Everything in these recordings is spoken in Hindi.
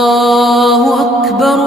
अल्लाहु अकबर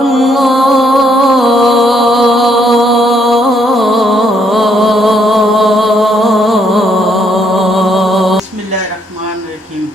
बिस्मिल्लाहिर्रहमानिर्रहीम।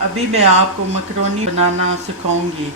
अभी मैं आपको मकरोनी बनाना सिखाऊंगी।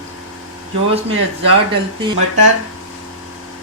जो उसमें अज्जा डलती हैं मटर,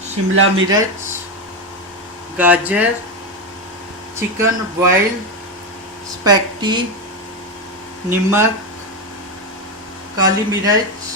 शिमला मिर्च, गाजर, चिकन बॉयल, स्पैगेटी, नमक, काली मिर्च,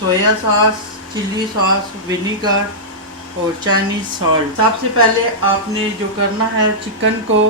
soya sauce, chilli sauce, vinegar और चाइनीज़ सॉल्ट। सबसे पहले आपने जो करना है, चिकन को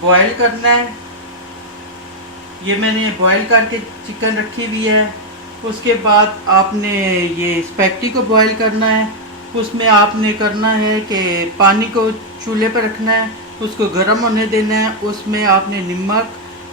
बॉयल करना है। ये मैंने बॉयल करके चिकन रखी हुई है। उसके बाद आपने ये स्पैगेटी को बॉयल करना है। उसमें आपने करना है कि पानी को चूल्हे पर रखना है, उसको गर्म होने देना है। उसमें आपने नमक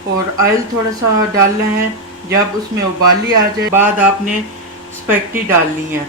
और ऑयल थोड़ा सा डालना है। जब उसमें उबाली आ जाए बाद आपने स्पैगेटी डालनी है।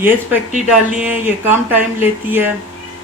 ये स्पैगेटी डालनी है, ये कम टाइम लेती है,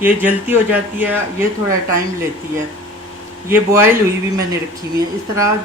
ये जल्दी हो जाती है, ये थोड़ा टाइम लेती है। ये बॉयल हुई भी मैंने रखी हुई है। इस तरह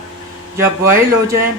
जब बॉयल हो जाए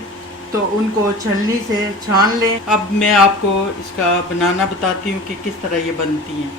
तो उनको छलनी से छान लें। अब मैं आपको इसका बनाना बताती हूँ कि किस तरह ये बनती हैं।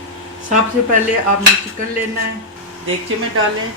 सबसे पहले आपने चिकन लेना है, देगचे में डालें,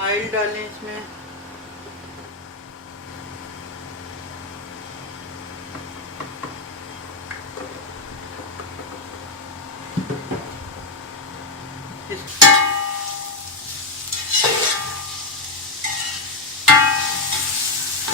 ऑयल डालें इसमें,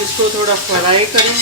इसको थोड़ा फ्राई करें।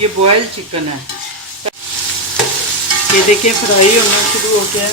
ये बॉयल चिकन है, ये देखिए फ्राई होना शुरू हो गया है।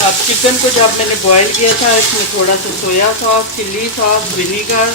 अब चिकन को जब मैंने बॉयल किया था, इसमें थोड़ा सा soya sauce, chilli sauce, vinegar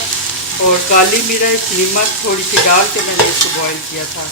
और काली मिर्च, नमक थोड़ी सी डाल के मैंने इसको बॉयल किया था।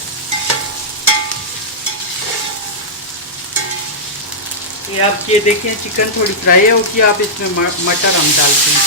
ये आप ये देखें चिकन थोड़ी फ्राई होगी। आप इसमें मटर हम डालते हैं।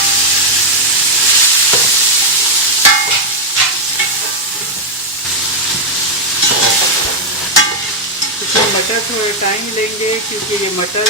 इसमें मटर थोड़ा टाइम लेंगे क्योंकि ये मटर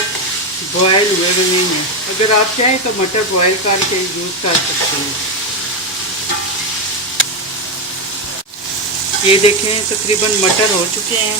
बॉयल हुए हुए नहीं है। अगर आप चाहें तो मटर बॉयल करके यूज़ कर सकते हैं। ये देखें तकरीबन मटर हो चुके हैं।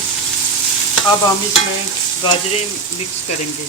अब हम इसमें गाजरें मिक्स करेंगे।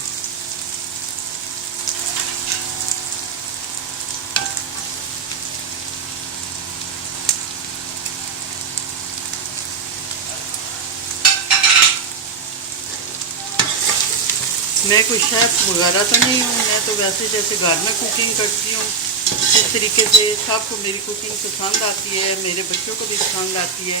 मैं कोई शेफ़ वगैरह तो नहीं हूँ, मैं तो वैसे जैसे घर में कुकिंग करती हूँ इस तरीके से सबको मेरी कुकिंग पसंद आती है, मेरे बच्चों को भी पसंद आती है।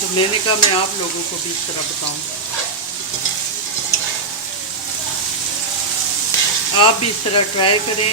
तो मैंने कहा मैं आप लोगों को भी इस तरह बताऊँ। आप भी इस तरह ट्राई करें,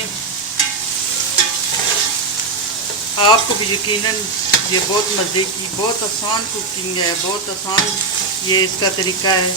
आपको भी यकीनन ये बहुत मज़े की, बहुत आसान कुकिंग है, बहुत आसान ये इसका तरीका है।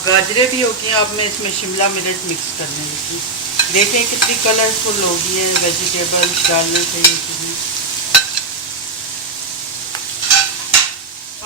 गाजरें भी होगी। अब मैं इसमें शिमला मिर्च मिक्स करने लगी। देखें कितनी कलरफुल होगी है वेजिटेबल्स डालने से।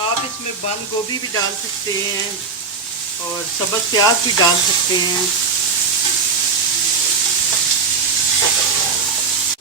आप इसमें बंद गोभी भी डाल सकते हैं और सब्ज़ प्याज भी डाल सकते हैं।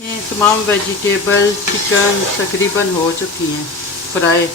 ये तमाम वेजिटेबल चिकन तकरीबन हो चुकी हैं फ्राई।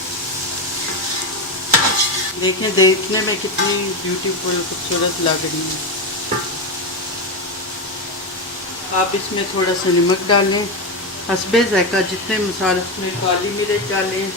देखें देखने में कितनी ब्यूटीफुल खूबसूरत लग रही है। आप इसमें थोड़ा सा नमक डालें, हस्बे ज़ायका जितने मसाले, उसमें काली मिर्च डालें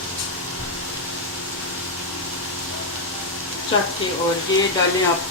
चक्के, और ये डालें आप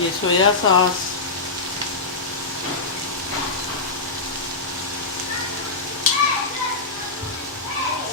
ये सोया सॉस,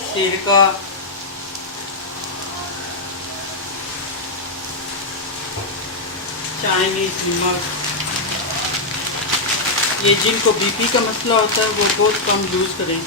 सिरका, चाइनीज़ नमक। ये जिनको बीपी का मसला होता है वो बहुत कम यूज़ करें।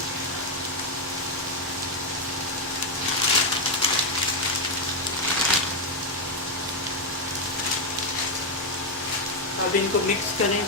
अब इनको मिक्स करें।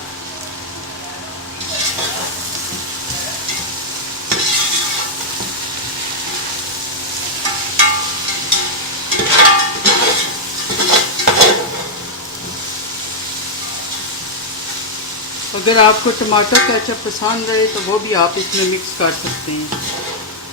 अगर आपको टमाटर केचप पसंद है तो वो भी आप इसमें मिक्स कर सकते हैं,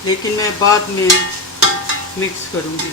लेकिन मैं बाद में मिक्स करूँगी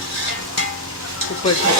ऊपर से।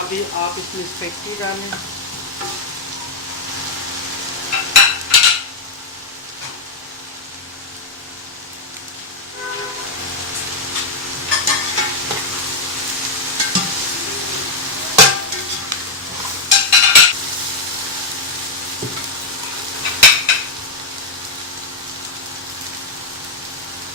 अभी आप इसमें स्पाइसी डालें।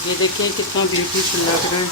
ये देखिए कितना ब्यूटीफुल लग रहा है।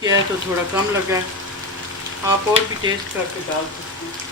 क्या है तो थोड़ा कम लगा है, आप और भी टेस्ट करके डाल सकते हैं।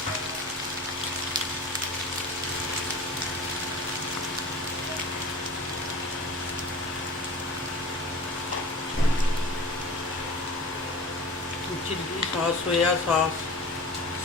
चिल्ली सॉस, सोया सॉस,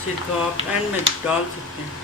सिरका आप एंड में डाल सकते हैं।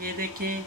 ये देखें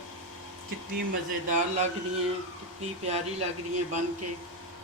कितनी मज़ेदार लग रही हैं, कितनी प्यारी लग रही हैं, बन के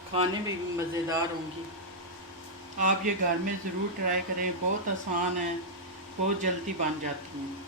खाने में भी मज़ेदार होंगी। आप ये घर में ज़रूर ट्राई करें, बहुत आसान है, बहुत जल्दी बन जाती हैं।